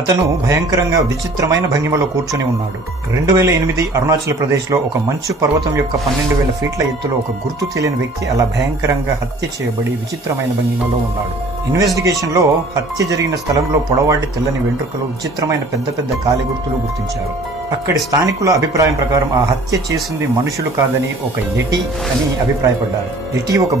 అతను భయంకరంగా విచిత్రమైన భంగిమలో కూర్చొని ఉన్నాడు. 2008 అరుణాచల్ ప్రదేశ్ లో ఒక మంచు పర్వతం యొక్క 12,000 ఫీట్ల ఎత్తులో ఒక గుర్తు తెలియని వ్యక్తి అలా భయంకరంగా హత్య చేయబడి విచిత్రమైన భంగిమలో ఉన్నాడు. ఇన్వెస్టిగేషన్ లో హత్య జరిగిన స్థలంలో పొడవాటి తెల్లని వెంట్రుకలు, విచిత్రమైన పెద్ద పెద్ద కాలి గుర్తులు గుర్తించారు. అక్కడి స్థానికుల అభిప్రాయం ప్రకారం ఆ హత్య చేసింది మనుషులు కాదని ఒక యటి అని అభిప్రాయపడ్డారు. యటి ఒక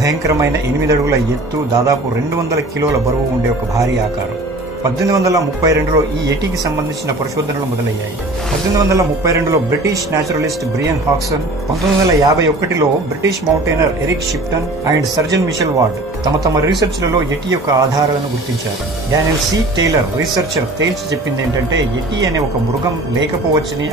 భయంకరమైన 8 అడుగుల ఎత్తు, దాదాపు 200 కిలోల బరువు ఉండే ఒక భారీ ఆకారం. 1832లో ఈ యటికి సంబంధించిన పరిశోధనలు మొదలయ్యాయి. 1832లో బ్రిటిష్ న్యాచురలిస్ట్ బ్రియన్ హాక్సన్, 1951లో British mountaineer Eric Shipton and surgeon Michael Ward తమ రీసెర్చ్లలో యటి యొక్క ఆధారాలను గుర్తించారు. డానియల్ సి టైలర్ రీసెర్చర్ తేల్చి చెప్పింది ఏంటంటే యటి అనే ఒక మృగం లేకపోవచ్చని,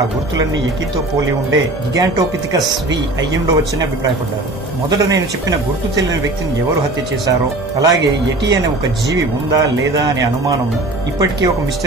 ఆ గుర్తులన్నీ యటితో పోలి ఉండే గిగాంటోపిథికస్ వి అయ్యుండవచ్చని అభిప్రాయపడ్డారు. మొదట నేను చెప్పిన గుర్తు తెలియని వ్యక్తిని ఎవరు హత్య చేశారో, అలాగే యటి అనే ఒక జీవి ఉందా లేదా అనే అనుమానం ఇప్పటికీ ఒక మిస్టరీ